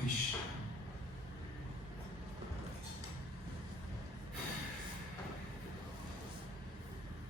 Krishna.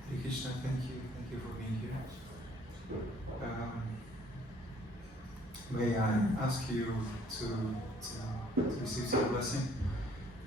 Hare Krishna, thank you for being here. May I ask you to receive some blessing?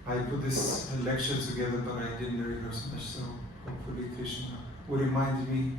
I put this lecture together, but I didn't rehearse much, so hopefully Krishna will remind me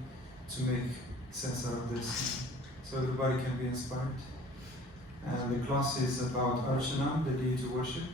to make sense out of this, so everybody can be inspired. And the class is about Arcanam, the deity worship.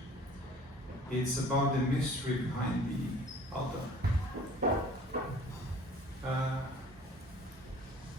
It's about the mystery behind the altar.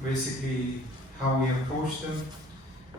Basically, how we approach them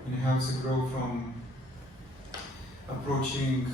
and how to grow from approaching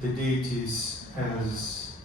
the deities as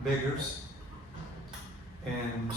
beggars and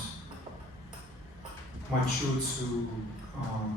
mature to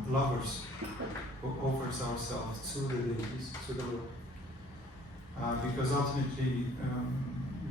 lovers who offers ourselves to the deities, to the Lord. Because ultimately,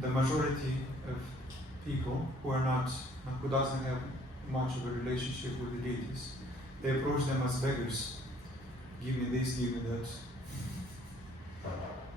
the majority of people who doesn't have much of a relationship with the deities, they approach them as beggars. Give me this, give me that.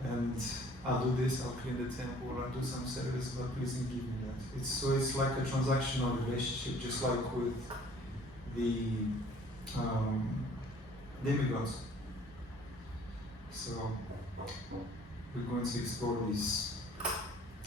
And I'll do this, I'll clean the temple, or I'll do some service, but please don't give me that. It's like a transactional relationship, just like with the demigods. So we're going to explore this,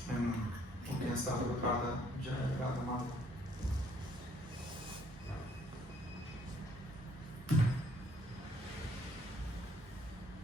and we can start with Radha, Jaya Radha Madhava.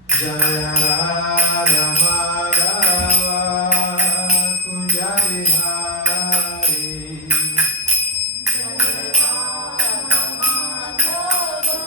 Jaya Radha Madhava Kunja Vihari. Jaya Radha Madhava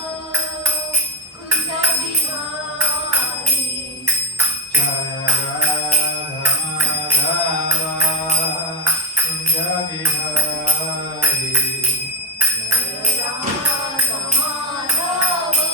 Kunja Vihari. Jaya Radha Madhava Kunja Vihari. Jaya Radha Madhava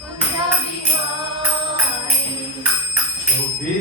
Kunja Vihari. Gopi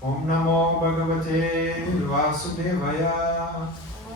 Om Namo Bhagavate Vasudevaya.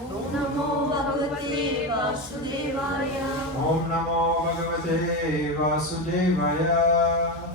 Om Namo Bhagavate Vasudevaya. Om Namo Bhagavate Vasudevaya.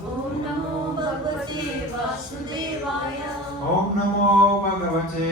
Om Namo Bhagavate Vasudevaya. Om Namo Bhagavate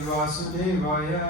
Vasudevaya.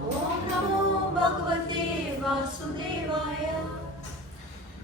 Om Namo Bhagavate Vasudevaya.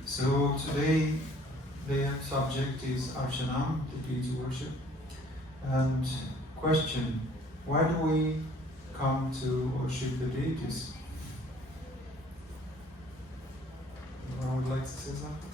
So today the subject is Arcanam, the deity worship. And question, why do we come to worship the deities? Anyone would like to say something?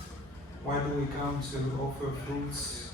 Why do we come to offer fruits,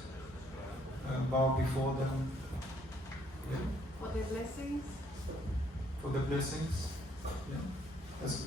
bow before them? Yeah. For their blessings? For the blessings? Yeah. That's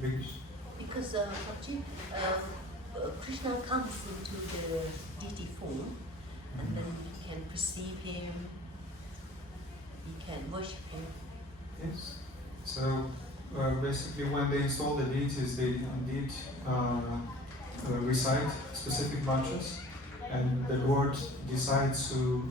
good. Rikish. Because Krishna comes into the deity form, and then we can perceive him, we can worship him. Yes. So basically, when they install the deities, they indeed recite specific mantras, and the Lord decides to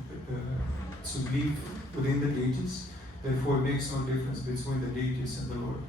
live within the deities. Therefore, it makes no difference between the deities and the Lord.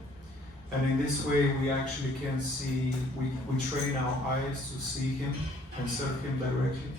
And in this way, we actually can see, we train our eyes to see Him and serve Him directly.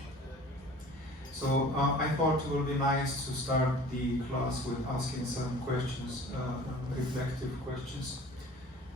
So I thought it would be nice to start the class with asking some questions, reflective questions.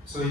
So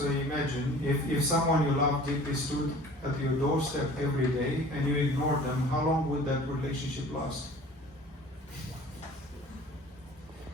imagine if someone you love deeply stood at your doorstep every day and you ignore them, how long would that relationship last?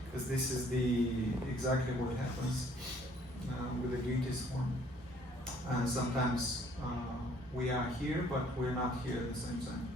Because this is exactly what happens with the deities form. And sometimes we are here, but we're not here at the same time.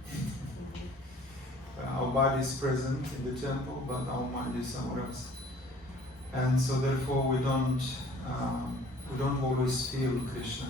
Our body is present in the temple, but our mind is somewhere else. And so therefore we don't always feel Krishna,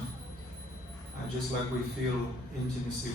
just like we feel intimacy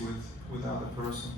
with other person.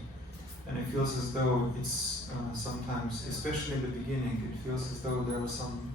And it feels as though it's sometimes, especially in the beginning, it feels as though there was some,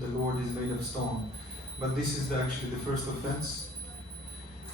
the Lord is made of stone. But this is actually the first offense.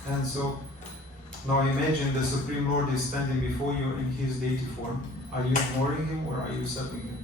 And so now imagine the Supreme Lord is standing before you in His deity form. Are you ignoring Him or are you serving Him?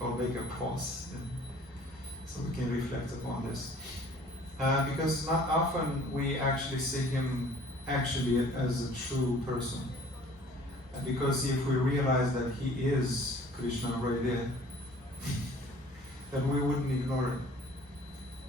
I'll make a pause so we can reflect upon this. Because not often we actually see Him actually as a true person. Because if we realize that He is Krishna right there, then we wouldn't ignore it.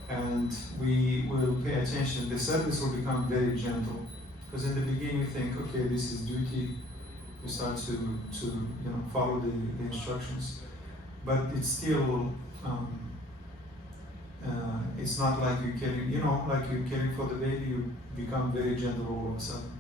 And we will pay attention. The service will become very gentle. Because in the beginning you think, okay, this is duty. You start to follow the instructions. But it's still, it's not like you're caring, like you're caring for the baby, you become very gentle all of a sudden.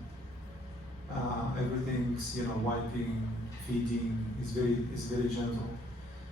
Everything's, wiping, feeding, is very gentle.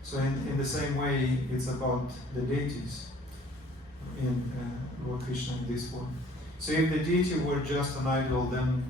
So in the same way, it's about the deities. in Lord Krishna in this form. So if the deity were just an idol, then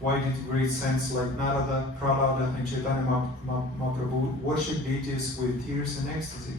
why did great saints like Narada, Prahlada, and Chaitanya Mahaprabhu worship deities with tears and ecstasy?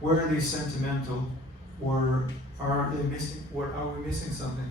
Were they sentimental, or are they missing? Or are we missing something?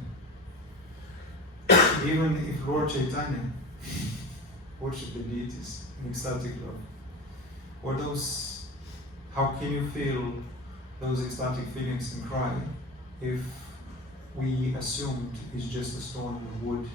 Even if Lord Chaitanya worshipped the deities in ecstatic love, or those, how can you feel those ecstatic feelings and cry if we assumed it's just a stone or wood,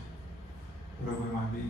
whatever it might be?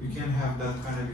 You can't have that kind of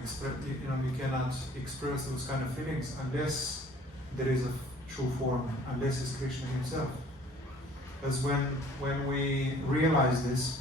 you cannot express those kind of feelings unless there is a true form, unless it's Krishna himself. Because when we realize this,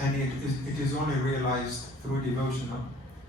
and it is only realized through devotion,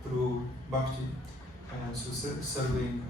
through bhakti, and so serving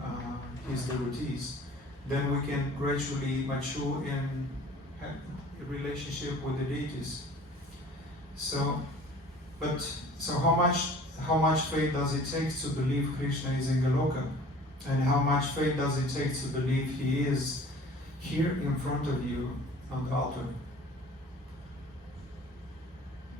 his devotees, then we can gradually mature in a relationship with the deities. So how much faith does it take to believe Krishna is in Goloka? And how much faith does it take to believe he is here in front of you on the altar?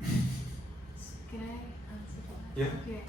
Can I answer that? Yeah. Okay.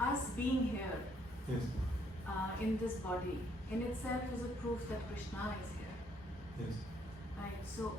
Us being here Yes. in this body in itself is a proof that Krishna is here. Yes. Right. So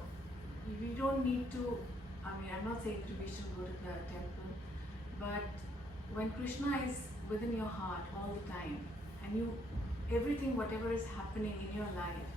we don't need to. I mean, I'm not saying we should go to the temple, but when Krishna is within your heart all the time, and everything, whatever is happening in your life,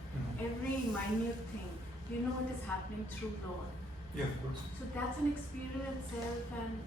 every minute thing, you know it is happening through Lord. Yeah, of course. So that's an experience itself, and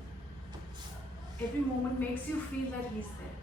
every moment makes you feel that he's there.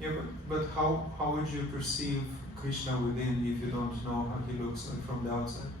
Yeah, but how would you perceive Krishna within if you don't know how he looks like from the outside?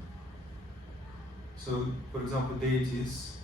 So, for example, deities.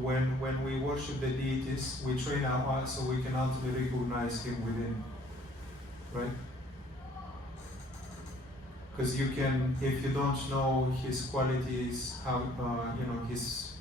When we worship the deities, we train our eyes so we can ultimately recognize him within, right? Because you can, if you don't know his qualities, how his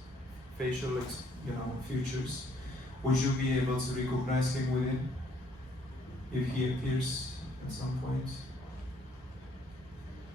facial, features, would you be able to recognize him within if he appears at some point?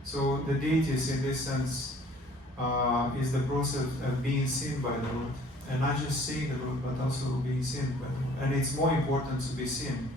So the deities, in this sense, is the process of being seen by the Lord. And not just seeing the Lord, but also being seen by the Lord. And it's more important to be seen.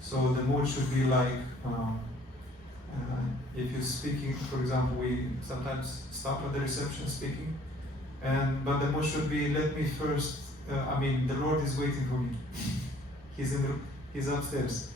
So the mood should be like, if you're speaking, for example, we sometimes stop at the reception speaking, but the mood should be, let me first, the Lord is waiting for me. He's upstairs.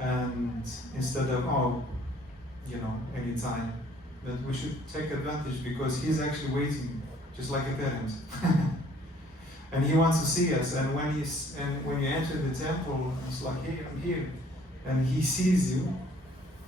And instead of, anytime. But we should take advantage because he's actually waiting, just like a parent. And he wants to see us. And when you enter the temple, it's like, hey, I'm here. And he sees you,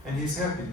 and he's happy.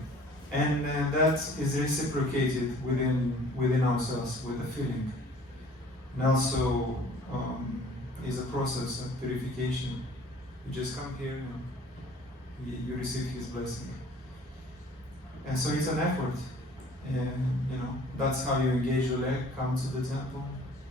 And that is reciprocated within ourselves with a feeling. And also is a process of purification. You just come here and you receive his blessing. And so it's an effort. And that's how you engage your leg, come to the temple,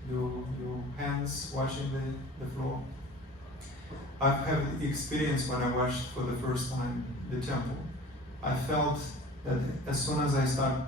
your hands washing the floor. I've had experience when I washed for the first time the temple. I felt that as soon as I start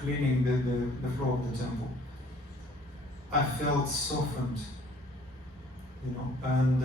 cleaning the floor of the temple, I felt softened, and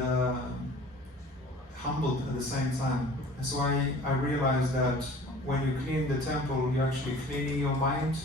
humbled at the same time. And so I realized that when you clean the temple, you're actually cleaning your mind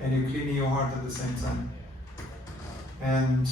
and you're cleaning your heart at the same time. And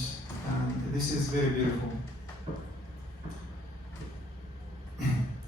this is very beautiful.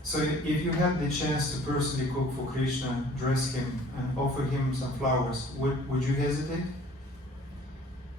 So if you had the chance to personally cook for Krishna, dress him, and offer him some flowers, would you hesitate?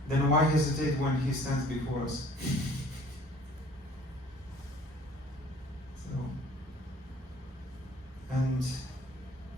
Then why hesitate when he stands before us? And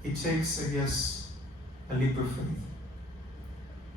it takes, I guess, a leap of faith.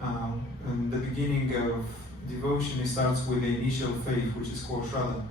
And the beginning of devotion, it starts with the initial faith, which is called Shraddha.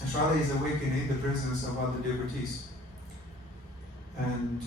And Shraddha is awakened in the presence of other devotees. And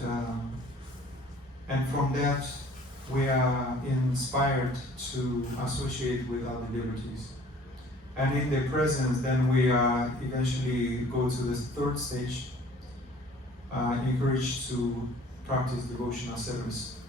from that, we are inspired to associate with other devotees. And in their presence, then we eventually go to the third stage, encouraged to practice devotional service.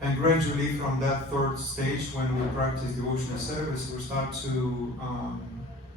And gradually, from that third stage, when we practice devotional service, we start to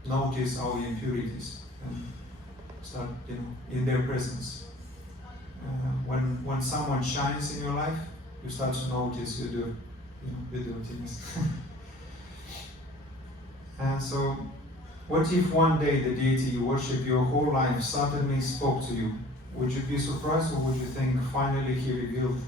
notice our impurities and start, in their presence. When someone shines in your life, you start to notice your dirtiness. And so, what if one day the deity you worship your whole life suddenly spoke to you? Would you be surprised, or would you think finally he revealed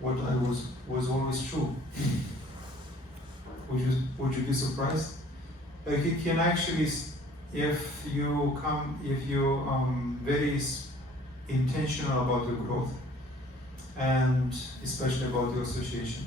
what I was always true? Would you be surprised? He can actually, if you very intentional about your growth, and especially about your association,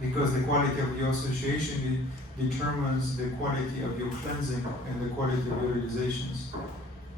because the quality of your association determines the quality of your cleansing and the quality of your realizations.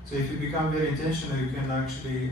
So if you become very intentional, you can actually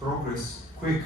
progress quick,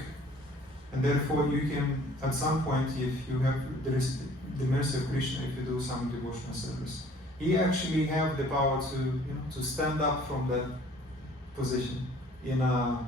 and therefore you can, at some point, if you have the mercy of Krishna, if you do some devotional service, he actually have the power to stand up from that position in a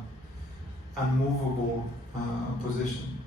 unmovable position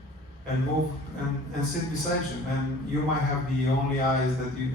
and move and sit beside you, and you might have the only eyes that you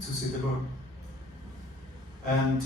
to see the Lord. And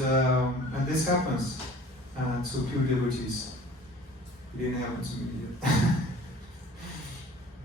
this happens to pure devotees. It didn't happen to me yet.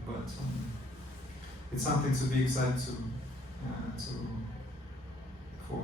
But it's something to be excited for.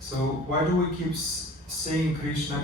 So why do we keep saying Krishna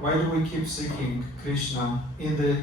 why do we keep seeking Krishna in the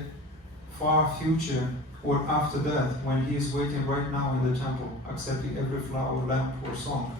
far future or after death, when he is waiting right now in the temple, accepting every flower, lamp, or song?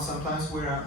Sometimes we are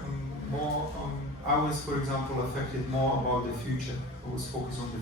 more on. I was, for example, affected more about the future. I was focused on the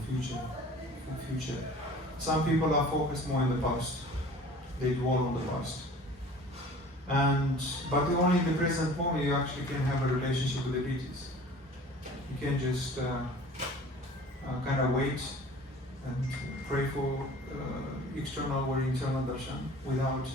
future. Some people are focused more in the past. They dwell on the past. But only in the present moment you actually can have a relationship with the deities. You can just kind of wait and pray for external or internal darshan without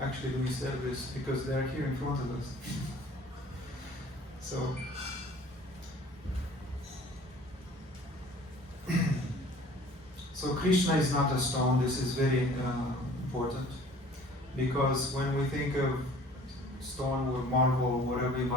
actually doing service, because they are here in front of us. So Krishna is not a stone. This is very important, because when we think of stone or marble, whatever it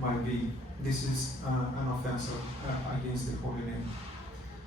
might be, this is an offense against the holy name.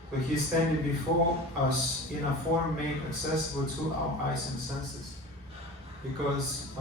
So he is standing before us in a form made accessible to our eyes and senses, because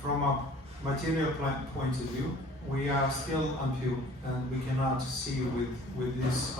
from a material point of view, we are still impure, and we cannot see with this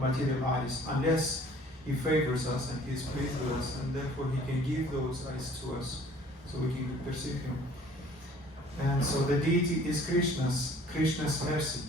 material eyes, unless he favors us and he is pleased with us, and therefore he can give those eyes to us so we can perceive him. And so the deity is Krishna's mercy.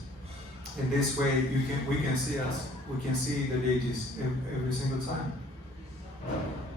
In this way, we can see the deities every single time.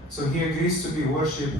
So he agrees to be worshipped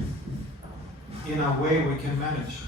in a way we can manage.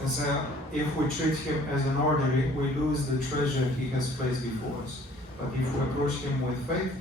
And so if we treat him as an ordinary, we lose the treasure he has placed before us. But if we approach him with faith,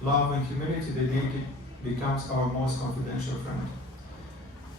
love, and humility, the deity becomes our most confidential friend.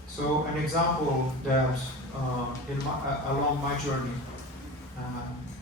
So an example that along my journey,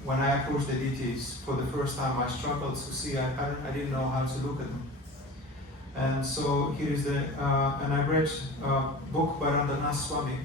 when I approached the deities for the first time, I struggled to see. I didn't know how to look at them. And so here is and I read a book by Arcanam Swami.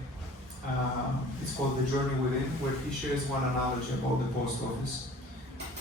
It's called The Journey Within, where he shares one analogy about the post office,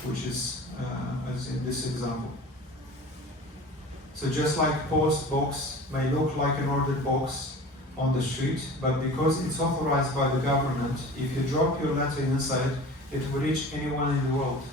which is as in this example. So just like post box may look like an ordered box on the street, but because it's authorized by the government, if you drop your letter inside, it will reach anyone in the world.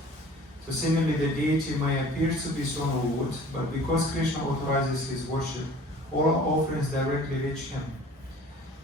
So similarly, the deity may appear to be stone or wood, but because Krishna authorizes his worship, all offerings directly reach him.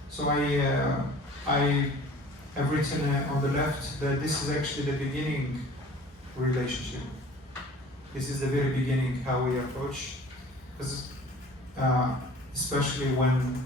So I have written on the left that this is actually the beginning relationship. This is the very beginning how we approach, especially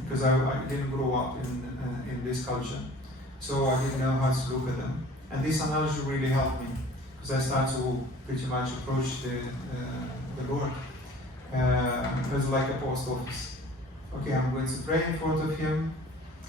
because I didn't grow up in this culture, so I didn't know how to look at them. And this analogy really helped me, because I started to pretty much approach the Lord as like a post office. okay, I'm going to pray in front of him,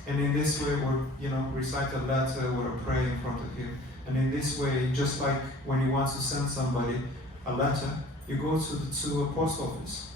and in this way, or recite a letter or pray in front of him. And in this way, just like when you want to send somebody a letter, you go to a post office.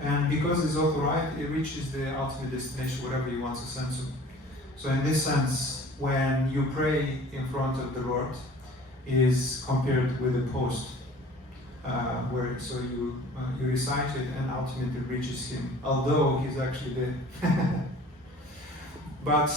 And because it's authorized, it reaches the ultimate destination, whatever you want to send to. So in this sense, when you pray in front of the Lord, it is compared with a post, where you recite it and ultimately reaches him, although he's actually there. But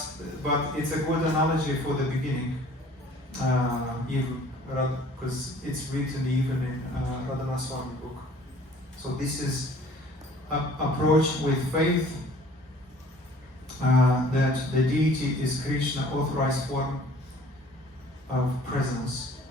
it's a good analogy for the beginning, even because it's written even in Radhana Swami book. So this is approach with faith that the deity is Krishna authorized form of presence,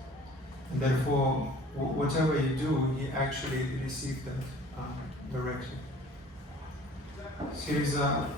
and therefore whatever you do, he actually received that directly.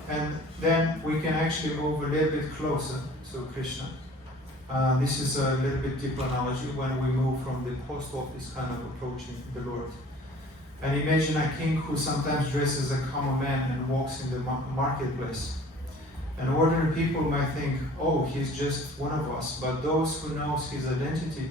And then we can actually move a little bit closer to Krishna. This is a little bit deeper analogy when we move from the post office kind of approaching the Lord. And imagine a king who sometimes dresses a common man and walks in the marketplace. And ordinary people might think, oh, he's just one of us. But those who know his identity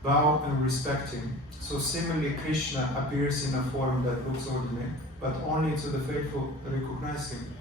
bow and respect him. So similarly, Krishna appears in a form that looks ordinary, but only to the faithful recognize him.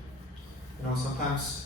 Sometimes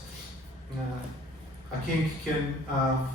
a king can, I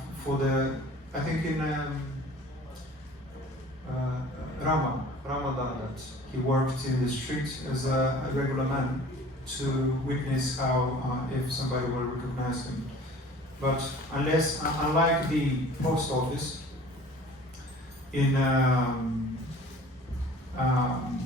think in Ramadan, that he worked in the street as a regular man to witness how if somebody will recognize him. But unlike the post office,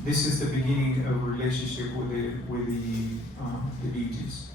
this is the beginning of a relationship with the deities.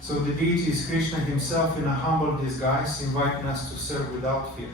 So the deity is Krishna himself in a humble disguise, inviting us to serve without fear.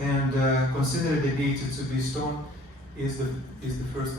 And consider the deity to be stone is the first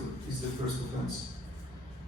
offense.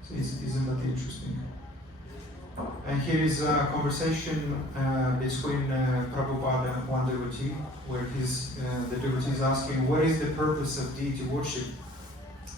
So isn't that interesting? And here is a conversation between Prabhupada and one devotee, where the devotee is asking, what is the purpose of deity worship?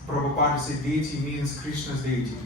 Prabhupada said, deity means Krishna's deity.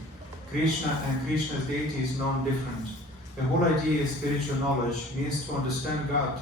Krishna and Krishna's deity is non-different. The whole idea is spiritual knowledge means to understand God.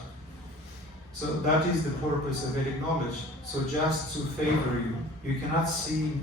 So that is the purpose of Vedic knowledge. So just to favor you, you cannot see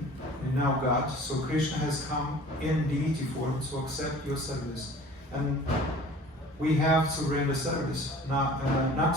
now God. So Krishna has come in deity form to accept your service, and we have to render service. Not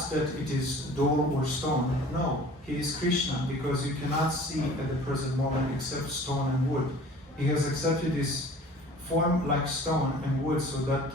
that it is doll or stone. No, he is Krishna, because you cannot see at the present moment except stone and wood. He has accepted this form like stone and wood so that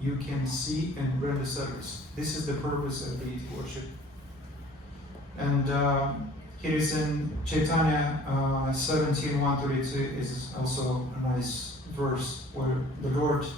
you can see and render service. This is the purpose of deity worship. And here is in Chaitanya 17:132 is also a nice verse where the Lord's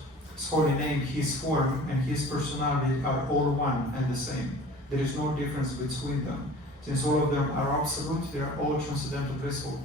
holy name, his form, and his personality are all one and the same. There is no difference between them. Since all of them are absolute, they are all transcendental principle.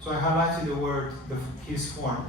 So I highlighted the word, his form,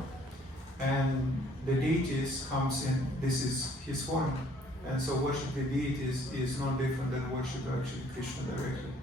and the deities comes in, this is his form. And so worship the deities is no different than worship actually Krishna directly.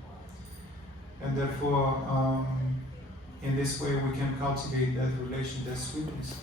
And therefore, in this way we can cultivate that relation, that sweetness.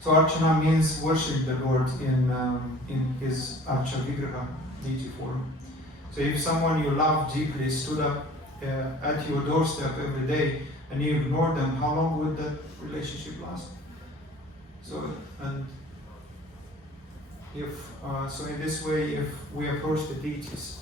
So Archana means worship the Lord in his Archa Vigraha, deity form. So if someone you love deeply stood up at your doorstep every day and you ignore them, how long would that relationship last? So, and if so, in this way, if we approach the deities,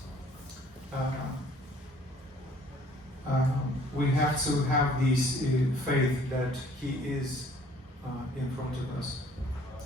we have to have this faith that he is in front of us.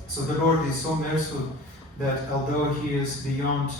So the Lord is so merciful that although he is beyond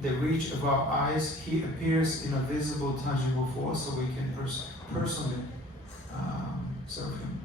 the reach of our eyes, he appears in a visible, tangible form, so we can personally serve him.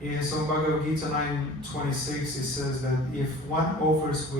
In some Bhagavad Gita 9:26, it says that if one offers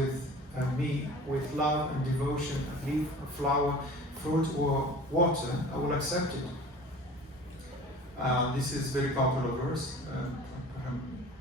me with love and devotion a leaf, a flower, fruit, or water, I will accept it. This is very popular verse,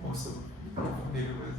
most of you are familiar with.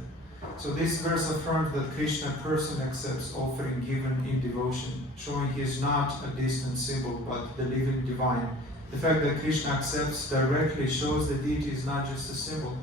So this verse affirms that Krishna person accepts offering given in devotion, showing he is not a distant symbol, but the living divine, the fact that Krishna accepts directly shows that deity is not just a symbol,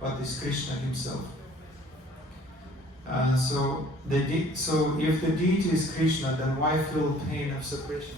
but is Krishna himself. So if the deity is Krishna, then why feel pain of separation?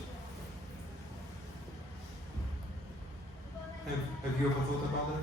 Have you ever thought about that?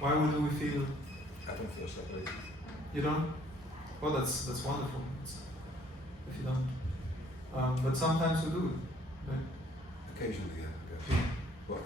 Why would we feel? I don't feel separated. You don't? Well, that's wonderful. If you don't, but sometimes we do. Right? Occasionally, yeah. Well,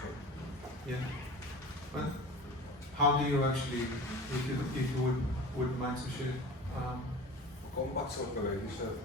sure. Yeah. But how do you actually, if you would mind to share? Going back to what the lady said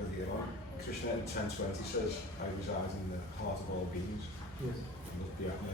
earlier on, Krishna in 10:20 says, "I reside in the heart of all beings." Yes. And the Atma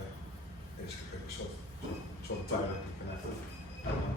is sort of directly connected.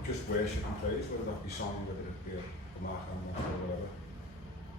Just worship and praise, whether that be song, whether it be a Arcanam or whatever,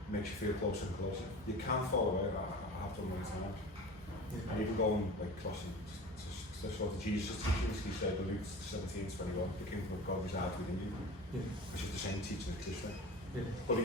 makes you feel closer and closer. You can fall away. I have done many times. Yeah. And even going like crossing to sort of Jesus' teachings, he said in Luke 17:21, the kingdom of God resides within you, Yeah. which is the same teaching as Krishna. Yeah. But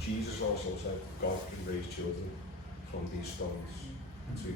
Jesus also said God can raise children from these stones. So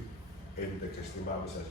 in the Christian Bible says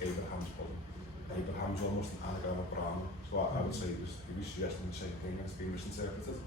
Abraham's bosom. Abraham's almost an anagram of Brahma. So I would say he was suggesting the same thing and it's been misinterpreted.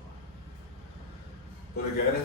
But again,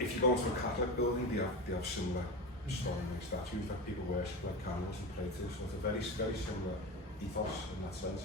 if you go into a Catholic building, they have similar stone like statues that people worship like candles and pray to. So it's a very, very similar ethos in that sense.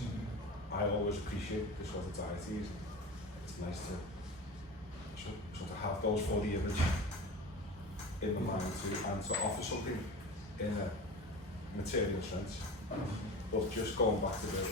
I always appreciate the sort of deities. It's nice to sort of have those for the image in the mind too, and to offer something in a material sense. But just going back to the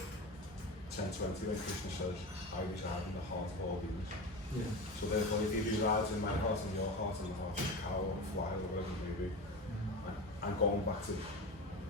10:20 when Krishna says, "I reside in the heart of all beings." Yeah. So therefore, if he resides in my heart and your heart and the heart of a cow or a fly or whatever it may be, and going back to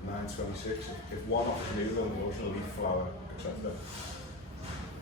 9:26, if one offers me with an emotional leaf, flower, etc.,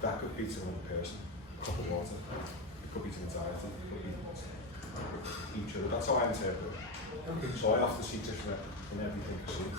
that could be to one person, a cup of water, it could be to entirety, it could be each other. That's how I interpret it. Okay. So I often see Krishna in everything I see.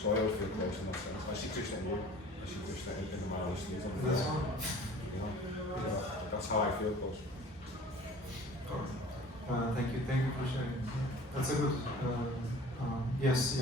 So I always feel close in that sense. I see Krishna in you, I see Krishna in the Maharishis and the That's Buddha. all. That's how I feel close. Thank you for sharing. That's a good. Yes,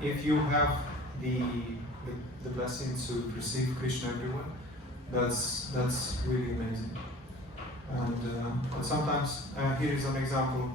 if you have the blessing to perceive Krishna everywhere, that's really amazing. And but sometimes here is an example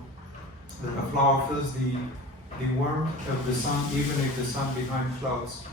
that a flower feels the warmth of the sun, even if the sun behind clouds.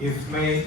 It may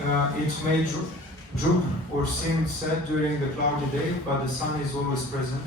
droop or seem sad during the cloudy day, but the sun is always present.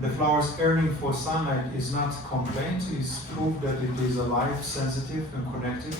The flower's yearning for sunlight is not complaint, it is proof that it is alive, sensitive, and connected.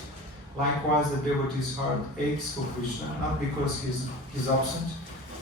Likewise, the devotee's heart aches for Krishna, not because he's absent,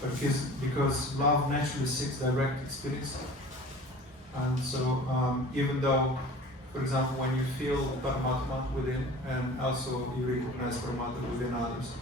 but because love naturally seeks direct experience. And so, even though, for example, when you feel Paramatma within, and also you recognize Paramatma within others,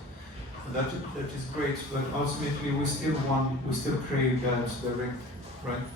that is great. But ultimately, we still crave that direct, right?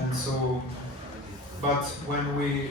And so, but when we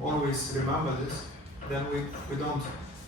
always remember this, then we don't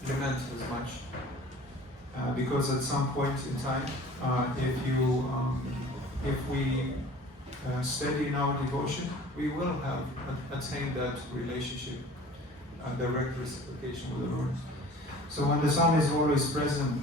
lament as much, because at some point in time, if we steady in our devotion, we will have attained that relationship, direct reciprocation with the Lord. So when the sun is always present,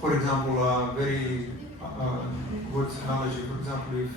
for example, a very good analogy, for example,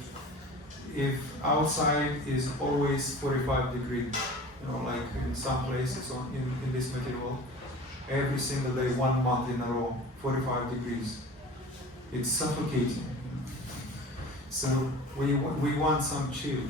if outside is always 45 degrees, like in some places in this material world, every single day, 1 month in a row, 45 degrees, it's suffocating. So we want some chill,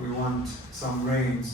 we want some rain,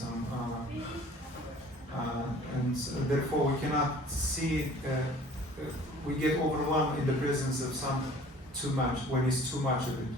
and so therefore we cannot see. We get overwhelmed in the presence of sun too much when it's too much of it,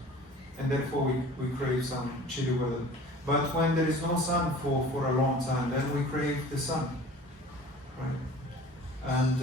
and therefore we crave some chilly weather. But when there is no sun for a long time, then we crave the sun, right? And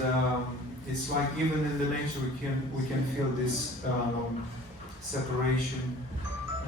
it's like even in the nature we can feel this separation,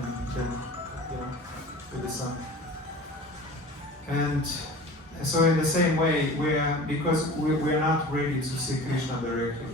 and then with the sun. And so in the same way, because we're not ready to see Krishna directly,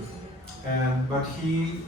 but he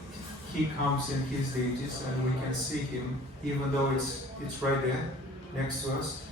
he comes in his deities and we can see him, even though it's right there next to us,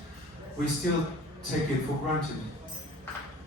we still take it for granted.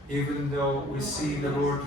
Even though we see the Lord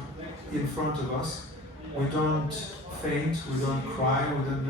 in front of us, we don't faint, we don't cry,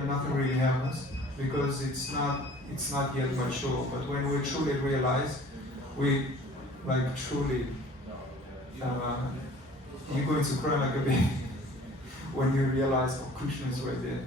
nothing really happens, because it's not yet mature. But when we truly realize, we like truly, you're going to cry like a baby when you realize, oh, Krishna is right there.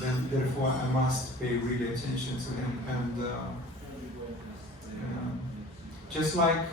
Then therefore I must pay really attention to him. And just like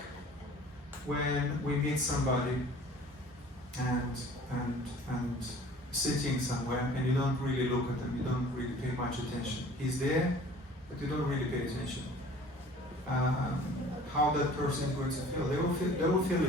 when we meet somebody and sitting somewhere and you don't really look at them, you don't really pay much attention. He's there, but you don't really pay attention. How that person is going to feel? They will feel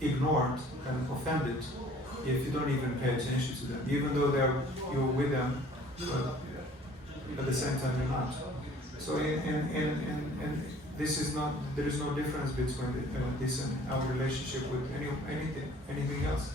ignored and offended if you don't even pay attention to them, even though you're with them, but at the same time you're not. So in this is not, there is no difference between this and our relationship with anything else.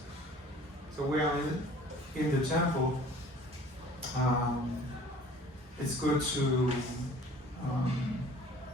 So we are in the temple. It's good to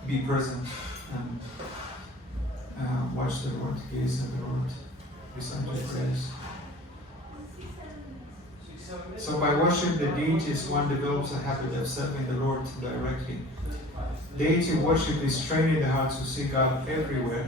be present and watch the Lord, gaze at the Lord, recite the prayers. So by worshiping the deities, one develops a habit of serving the Lord directly. Deity worship is training the heart to see God everywhere.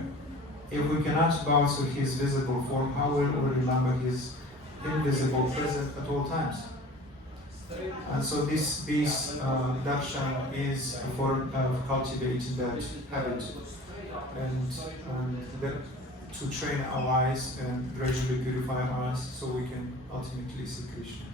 If we cannot bow to His visible form, how will we remember His invisible presence at all times? And so this darshan is a form of cultivating that habit and to train our eyes and gradually purify our eyes so we can ultimately see Krishna.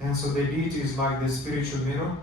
And so the deity is like the spiritual mirror.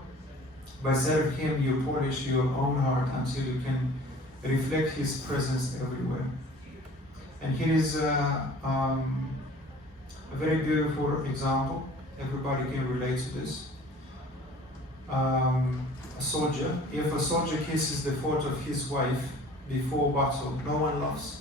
By serving Him, you polish your own heart until you can reflect His presence everywhere. And here is a very beautiful example. Everybody can relate to this. A soldier. If a soldier kisses the foot of his wife before battle, no one laughs.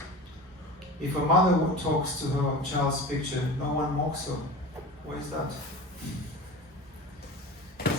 If a mother talks to her child's picture, no one mocks her. Why is that?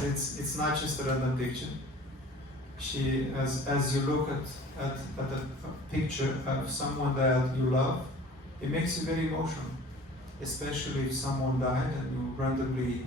It's not just a random picture. She, as you look at a picture of someone that you love, it makes you very emotional. Especially if someone died and you randomly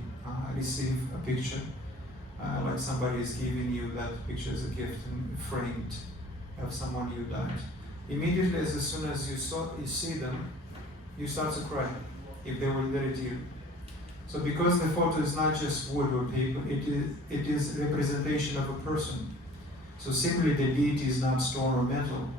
receive a picture, like somebody is giving you that picture as a gift and framed of someone you died. Immediately, as soon as you see them, you start to cry if they were very dear. So because the photo is not just wood or paper, it is representation of a person. So simply the deity is not stone or metal.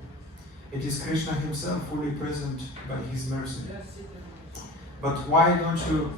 It is Krishna Himself fully present by His mercy. But why don't you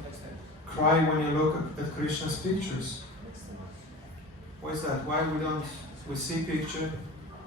cry when you look at Krishna's pictures? Why is that? Why we see picture?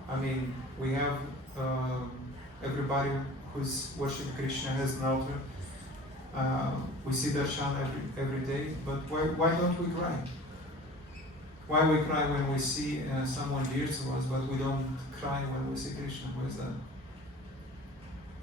I mean, we have everybody who's worshiping Krishna has an altar. We see darshan every day, but why don't we cry? Why we cry when we see someone dear to us, but we don't cry when we see Krishna? Why is that?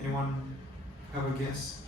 Anyone have a guess?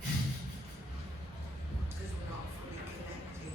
Because we're not fully connected.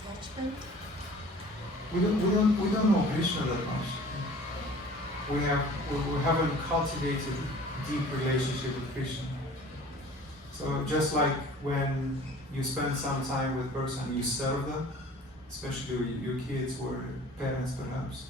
Attachment? We don't know Krishna that much. We haven't cultivated deep relationship with Krishna. So just like when you spend some time with a person, you serve them, especially your kids or parents perhaps,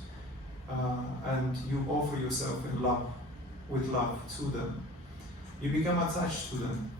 and you offer yourself in love, with love to them, you become attached to them.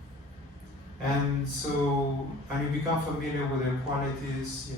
And so, and you become familiar with their qualities,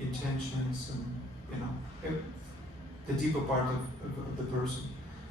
intentions, and the deeper part of the person.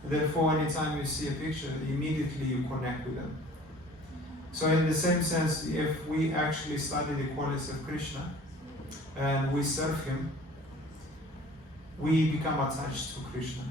And therefore, anytime you see a picture, immediately you connect with them. So in the same sense, if we actually study the qualities of Krishna and we serve Him, we become attached to Krishna.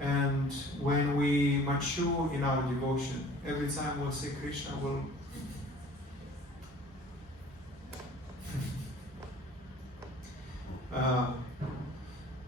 And when we mature in our devotion, every time we'll see Krishna,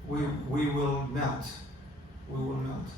we will melt. We will melt.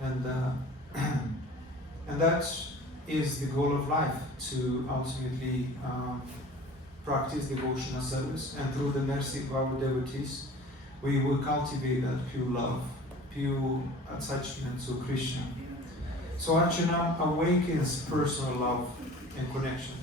And and that's is the goal of life, to ultimately practice devotional service, and through the mercy of our devotees, we will cultivate that pure love, pure attachment to Krishna. So Arcanam awakens personal love and connection.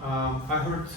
I heard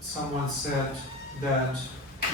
someone said that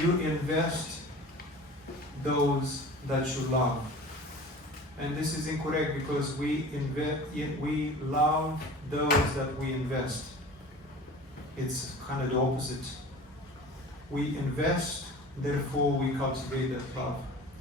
you invest those that you love. And this is incorrect, because we love those that we invest. It's kind of the opposite. We invest, therefore we cultivate that love.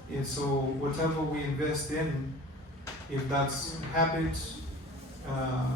And so whatever we invest in, if that's habit, a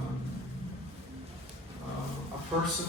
person,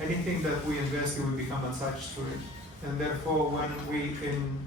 anything that we invest in, we become attached to it. And therefore, when we can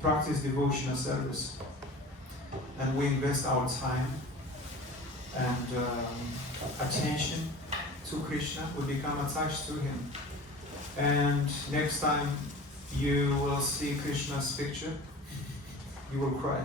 practice devotional service and we invest our time and attention to Krishna, we become attached to him. And next time you will see Krishna's picture, you will cry.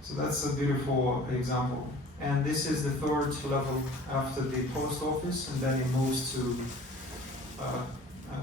So that's a beautiful example. And this is the third level after the post office, and then it moves to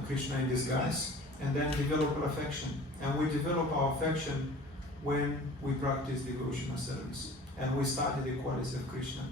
Krishna in disguise, and then develop affection. And we develop our affection when we practice devotional service and we study the qualities of Krishna.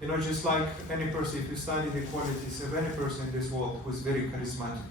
You know, just like any person, if you study the qualities of any person in this world who is very charismatic,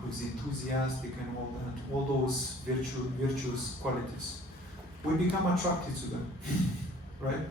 who is enthusiastic and all those virtuous qualities, we become attracted to them, right?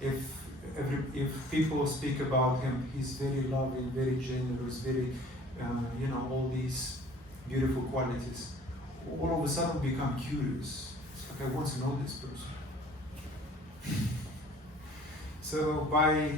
If people speak about him, he's very loving, very generous, very, all these beautiful qualities, all of a sudden we become curious. It's like, I want to know this person. So by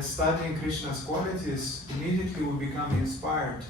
studying Krishna's qualities, immediately we become inspired.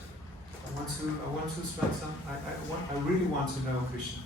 I want to spend some. I really want to know Krishna.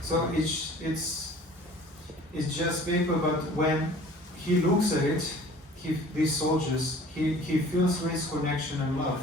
So it's just paper, but when he looks at it, these soldiers, he feels his connection and love.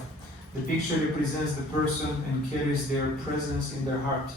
The picture represents the person and carries their presence in their heart.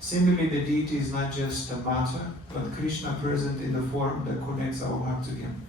Similarly, the deity is not just a matter, but Krishna present in the form that connects our heart to him.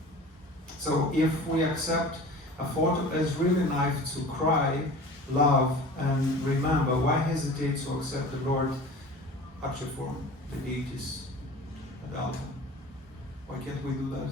So if we accept a photo as really nice to cry, love, and remember, why hesitate to accept the Lord actual form, the deities at the altar? Why can't we do that?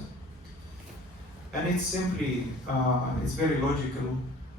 And it's simply, it's very logical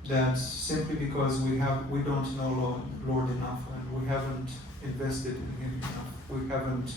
that simply because we don't know Lord enough, and we haven't invested in him enough, we haven't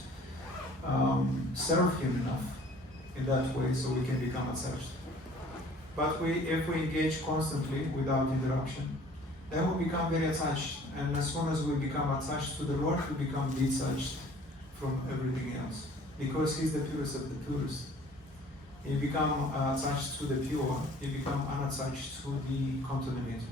served him enough in that way, so we can become attached. But if we engage constantly without interruption, then we become very attached. And as soon as we become attached to the Lord, we become detached from everything else, because he's the purest of the purest. You become attached to the pure, you become unattached to the contaminated.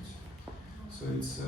So it's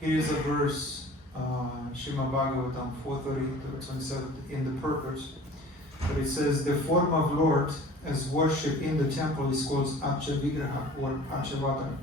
here is a verse, Srimad Bhagavatam 4:30-27 in the purport, but it says, the form of Lord as worship in the temple is called Archa Vigraha or Archavatara,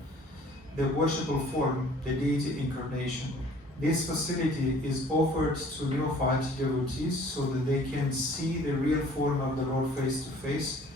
the worshipful form, the deity incarnation. This facility is offered to neophyte devotees so that they can see the real form of the Lord face to face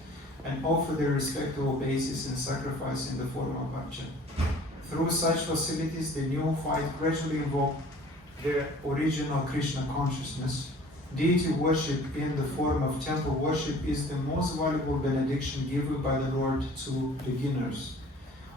and offer their respectable obeisance and sacrifice in the form of Archa. Through such facilities, the neophyte gradually invoke their original Krishna consciousness. Deity worship in the form of temple worship is the most valuable benediction given by the Lord to beginners.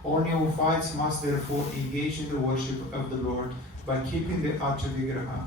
All neophytes must therefore engage in the worship of the Lord by keeping the Archa Vigraha,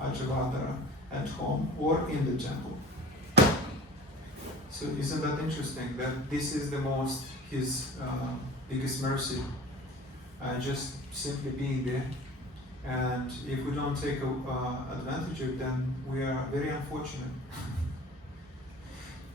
Archavatara, at home or in the temple. So isn't that interesting that this is his biggest mercy, just simply being there. And if we don't take advantage of it, then we are very unfortunate.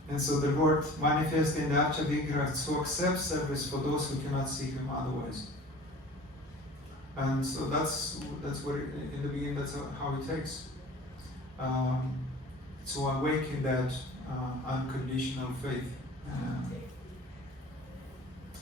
And so the Lord manifests in the Archa Vigraha to accept service for those who cannot see him otherwise. And so that's what in the beginning, that's how it takes. To awaken that unconditional faith,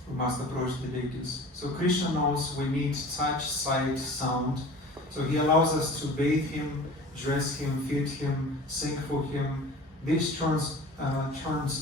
we must approach the deities. So Krishna knows we need touch, sight, sound, So he allows us to bathe him, dress him, feed him, sing for him. This turns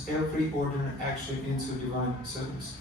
every ordinary action into divine service.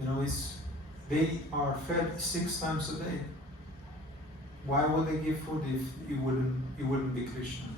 You know, they are fed 6 times a day. Why would they give food if you wouldn't be Krishna?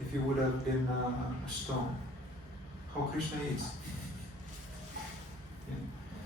If you would have been a stone? How Krishna is. Yeah.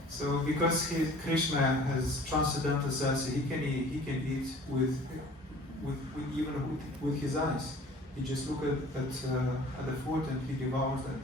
So because Krishna has transcendental sense, he can eat with even with his eyes. He just look at the food and he devours that.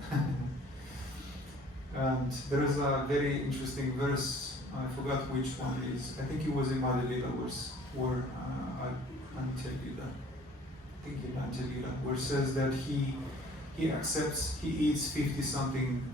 And there is a very interesting verse. I forgot which one it is. I think it was in Madhulila verse, or Antelila. I think in Antelila, where it says that he eats 50 something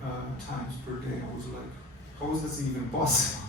times per day. I was like, how is this even possible?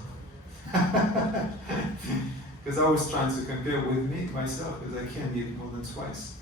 Because I was trying to compare with myself, because I can't eat more than twice.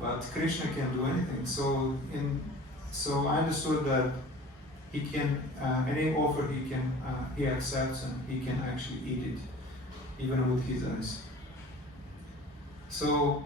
But Krishna can do anything. So I understood that he can any offer he accepts, and he can actually eat it, even with his eyes. So,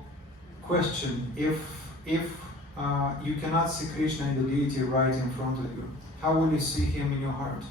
question: if you cannot see Krishna and the deity right in front of you, how will you see him in your heart?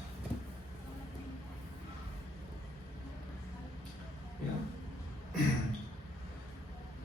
Yeah.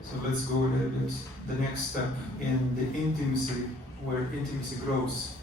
So let's go a little bit. The next step in the intimacy, where intimacy grows.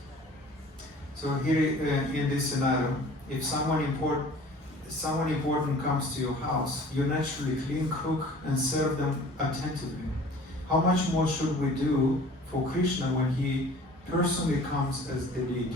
So here in this scenario, if someone important comes to your house, you naturally clean, cook, and serve them attentively. How much more should we do for Krishna when he personally comes as the deity?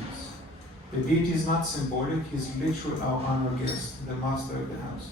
The deity is not symbolic, he's literally our honored guest, the master of the house.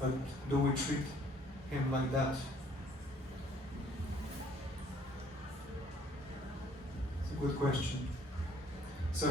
But do we treat him like that? It's a good question. So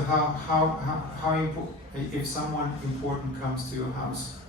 if someone important comes to your house,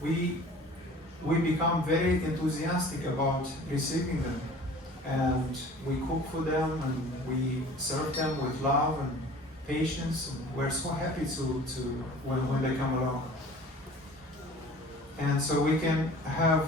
we become very enthusiastic about receiving them, and we cook for them, and we serve them with love and patience, and we're so happy to when they come along. And so we can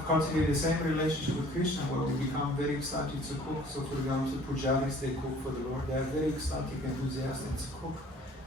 cultivate the same relationship with Krishna, where we become very excited to cook. So for example, pujaris, they cook for the Lord. They are very ecstatic, enthusiastic to cook.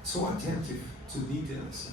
So attentive to details.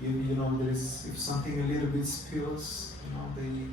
And you know, if something a little bit spills, you know, they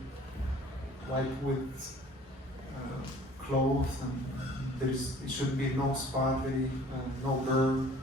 wipe with cloth, and it should be no spot, no burn.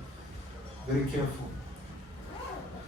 Very careful.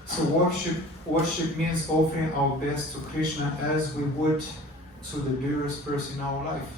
So worship means offering our best to Krishna as we would to the dearest person in our life.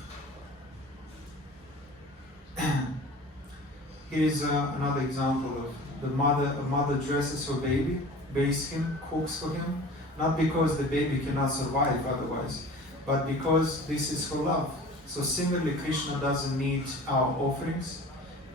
Here's another example of a mother dresses her baby, bathes him, cooks for him, not because the baby cannot survive otherwise, but because this is her love. So similarly, Krishna doesn't need our offerings,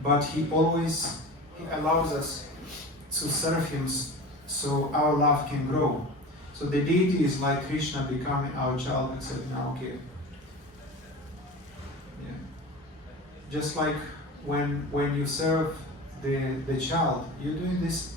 but he allows us to serve him so our love can grow. So the deity is like Krishna becoming our child, except now, okay. Yeah. Just like when you serve the child, you're doing this,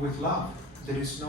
with love. There is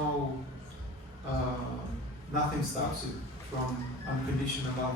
nothing stops you from unconditional love.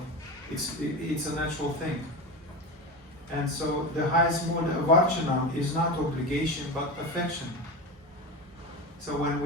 It's a natural thing. And so the highest mode of Arcanam is not obligation but affection. So when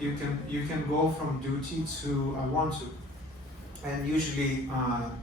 you can go from duty to I want to, and usually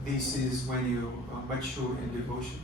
this is when you mature in devotion.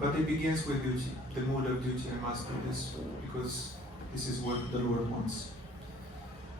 But it begins with duty, the mood of duty. I must do this because this is what the Lord wants.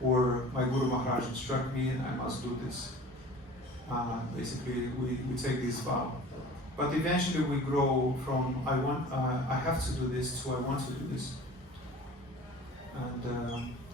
Or my Guru Maharaj instructed me and I must do this. Basically, we take this vow. But eventually we grow from I have to do this to I want to do this. And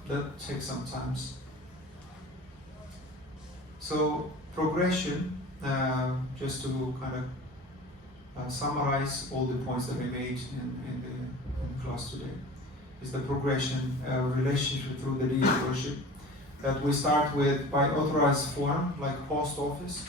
that takes some time. So progression, just to kind of summarize all the points that we made in the class today, is the progression relationship through the deity worship that we start with by authorized form, like post office.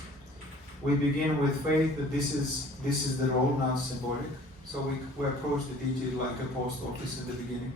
We begin with faith that this is the role, not symbolic. So we approach the deity like a post office in the beginning.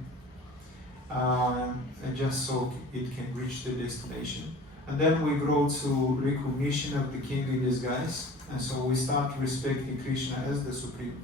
and just so it can reach the destination. And then we grow to recognition of the king in disguise, and so we start respecting Krishna as the supreme.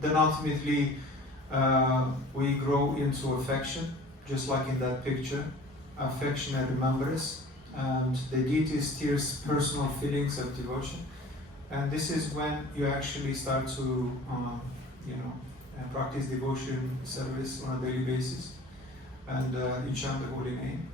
Then ultimately we grow into affection, just like in that picture, affection and remembrance, and the deity stirs personal feelings of devotion. And this is when you actually start to practice devotion service on a daily basis, and you chant the holy name,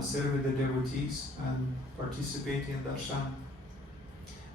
serve with the devotees, and participate in darshan.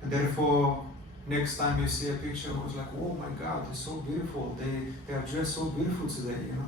And therefore, next time you see a picture, it was like, oh my God, they're so beautiful. They are dressed so beautiful today, you know.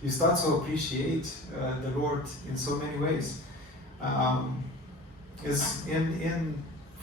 You start to appreciate the Lord in so many ways.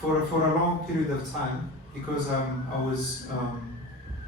For a long period of time, because I was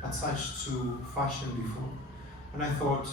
attached to fashion before, and I thought,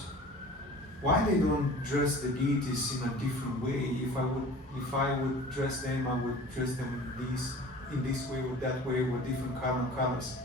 why they don't dress the deities in a different way? If I would dress them, I would dress them in this way or that way with different colors.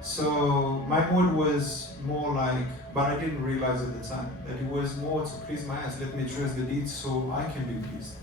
So my mood was more like, but I didn't realize at the time that it was more to please my eyes. Let me dress the deeds so I can be pleased.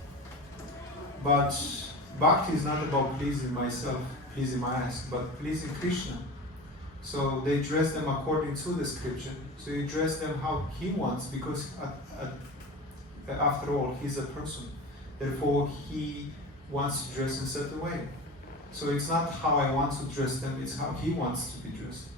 But bhakti is not about pleasing myself, pleasing my eyes, but pleasing Krishna. So they dress them according to the scripture. So you dress them how he wants, because after all, he's a person. Therefore, he wants to dress in a certain way. So it's not how I want to dress them, it's how he wants to be dressed.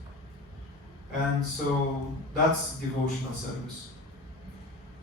And so that's devotional service.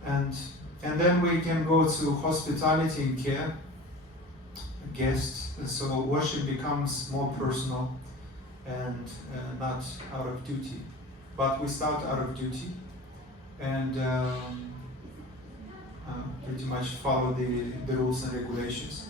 And then we can go to hospitality and care, guests. And so worship becomes more personal and not out of duty. But we start out of duty and pretty much follow the rules and regulations.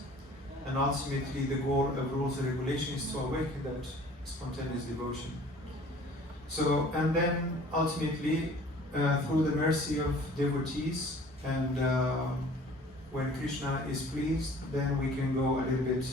And ultimately the goal of rules and regulations is to awaken that spontaneous devotion. So, and then ultimately through the mercy of devotees, and when Krishna is pleased, then we can go a little bit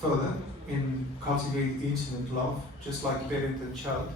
further in cultivate intimate love, just like parent and child.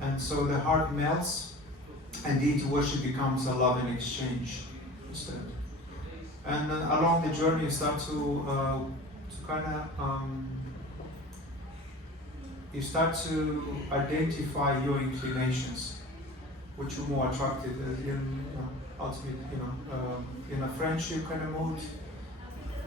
And so the heart melts, and deity worship becomes a love and exchange instead. And along the journey, you start to you start to identify your inclinations, which are more attractive in in a friendship kind of mood,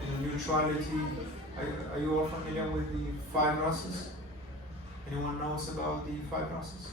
in neutrality. Are you all familiar with the 5 rasas? Anyone knows about the 5 rasas?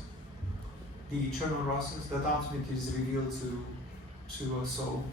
The eternal rasas that ultimately is revealed to a soul.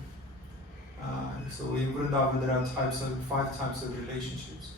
So in Vrindavan there are 5 types of relationships.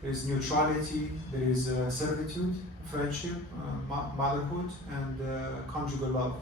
There is neutrality, there is servitude, friendship, motherhood, and conjugal love.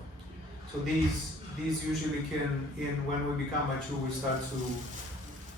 So these usually when we become mature, we start to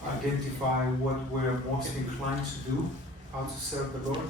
identify what we're most inclined to do, how to serve the Lord.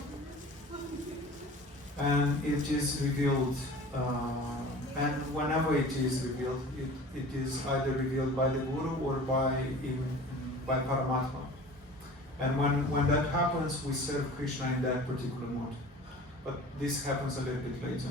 And it is revealed, and whenever it is revealed, it is either revealed by the Guru or by Paramatma. And when that happens, we serve Krishna in that particular mode. But this happens a little bit later.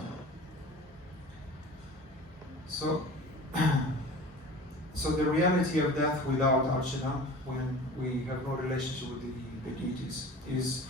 So the reality of death without Arcanam, when we have no relationship with the deities, is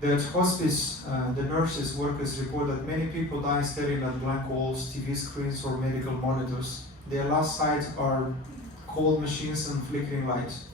that hospice, the nurses, workers report that many people die staring at blank walls, TV screens, or medical monitors. Their last sight are cold machines and flickering lights.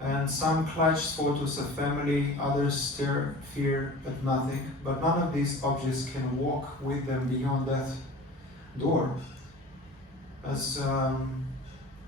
And some clutch photos of family, others stare fear at nothing. But none of these objects can walk with them beyond death door. As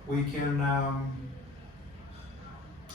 we can,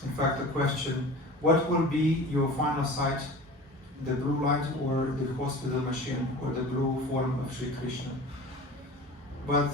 in fact, a question, what will be your final sight, the blue light or the hospital machine or the blue form of Sri Krishna? But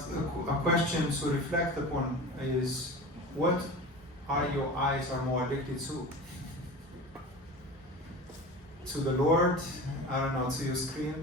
a question to reflect upon is, what are your eyes are more addicted to? To the Lord, I don't know, to your screen,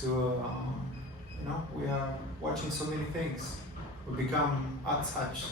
to, we are watching so many things. We become attached,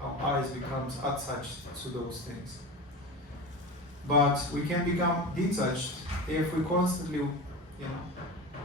our eyes becomes attached to those things. But we can become detached if we constantly,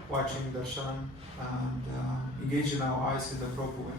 watching darshan and engaging our eyes in the proper way.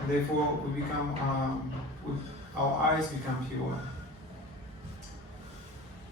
And therefore, we become, our eyes become pure.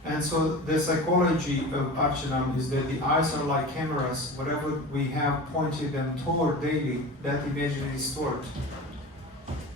And so the psychology of Arcanam is that the eyes are like cameras. Whatever we have pointed them toward daily, that image is stored.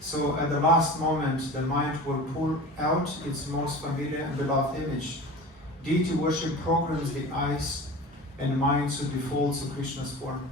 So at the last moment, the mind will pull out its most familiar and beloved image. Deity worship programs the eyes and mind to default to Krishna's form.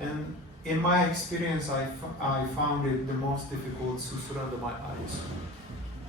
And in my experience, I found it the most difficult to surrender my eyes.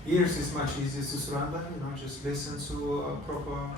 Ears is much easier to surrender, just listen to a proper,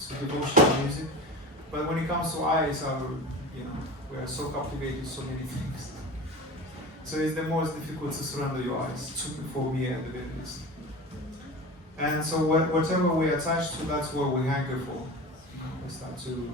to devotional music. But when it comes to eyes, we are so captivated with so many things. So it's the most difficult to surrender your eyes, for me at the very least. And so whatever we attach to, that's what we hunger for. We start to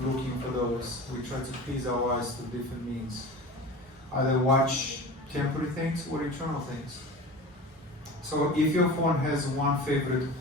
looking for those. We try to please our eyes through different means. Either watch temporary things or eternal things. So if your phone has one favorite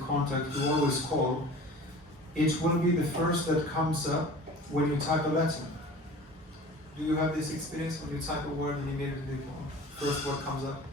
contact you always call, it will be the first that comes up when you type a letter. Do you have this experience when you type a word and immediately the first word comes up?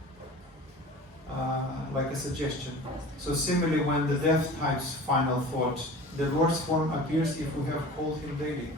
Like a suggestion. So similarly, when the deaf types final thought, the Lord's form appears if we have called him daily.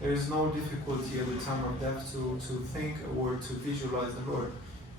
There is no difficulty at the time of death to think a word, to visualize the Lord,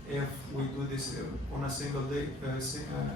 if we do this on a single day,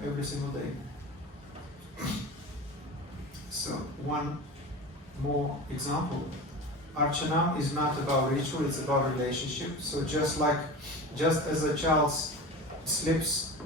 every single day. So one more example. Arcanam is not about ritual, it's about relationship. So just as a child sleeps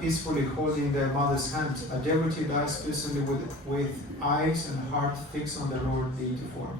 peacefully holding their mother's hand, a devotee dies peacefully with eyes and heart fixed on the Lord Deity form.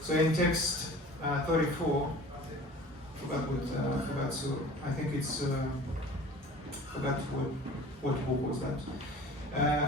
So in text 34, forgot what book was that.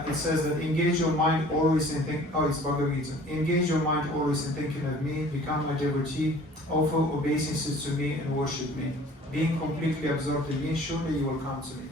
It says that engage your mind always in thinking. Oh, it's Bhagavad Gita. Engage your mind always in thinking of me. Become my devotee. Offer obeisances to me and worship me. Being completely absorbed in me, surely you will come to me.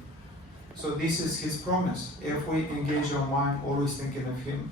So this is his promise. If we engage our mind always thinking of him,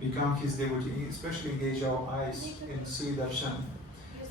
become his devotee, especially engage our eyes and see darshan.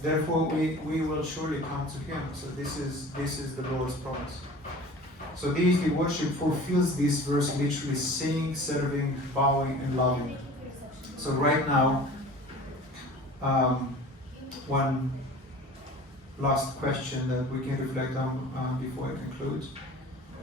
Therefore, we will surely come to him. So this is the Lord's promise. So deity worship fulfills this verse literally: singing, serving, bowing, and loving. So right now, one last question that we can reflect on before I conclude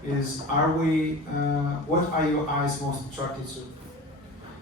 is: what are your eyes most attracted to?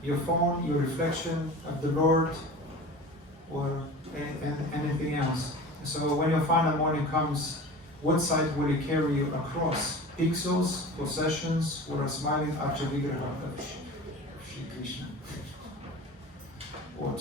Your phone, your reflection of the Lord, or anything else? So when your final morning comes, what side will it carry you across? Pixels, possessions, or a smiling Archavigraha of Shri Krishna? What?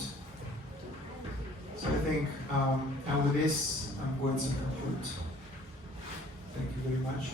So I think, and with this, I'm going to conclude. Thank you very much.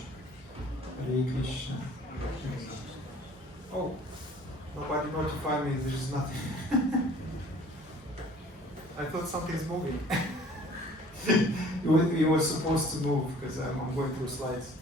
Hare Krishna. Oh, nobody notified me there is nothing. I thought something's moving. It was supposed to move because I'm going through slides.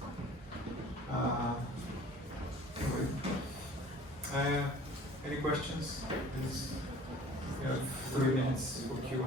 Anyway, any questions? Please, we have 3 minutes for Q&A.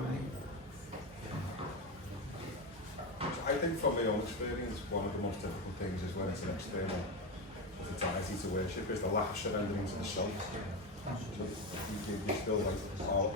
I think from my own experience, one of the most difficult things is when it's an external deity to worship, is the lack of surrendering to the self. So you still like, oh,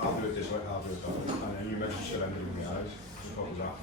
I'll do it this way, I'll do it that way. And then you mentioned surrendering the eyes. What was that?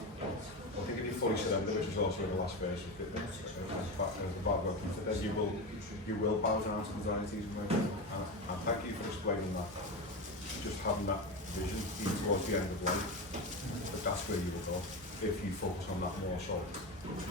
I think if you fully surrender, which is also in the last verse of the Bhagavad Gita, then you will bow down to the deities. And thank you for explaining that. Just having that vision, even towards the end of life, that that's where you will go. If you focus on that more so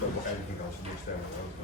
than anything else in the external world.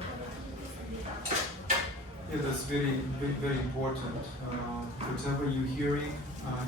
Yeah, that's very, very, very important. Whatever you're hearing,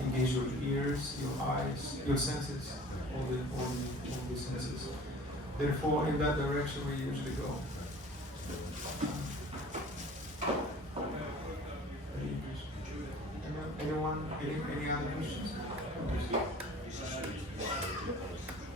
engage your ears, your eyes, your senses, all the senses. Therefore, in that direction we usually go. Anyone? Any other questions?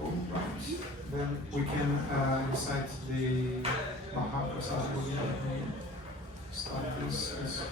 Oh, right. Then we can recite the Mahaprasad. Start this.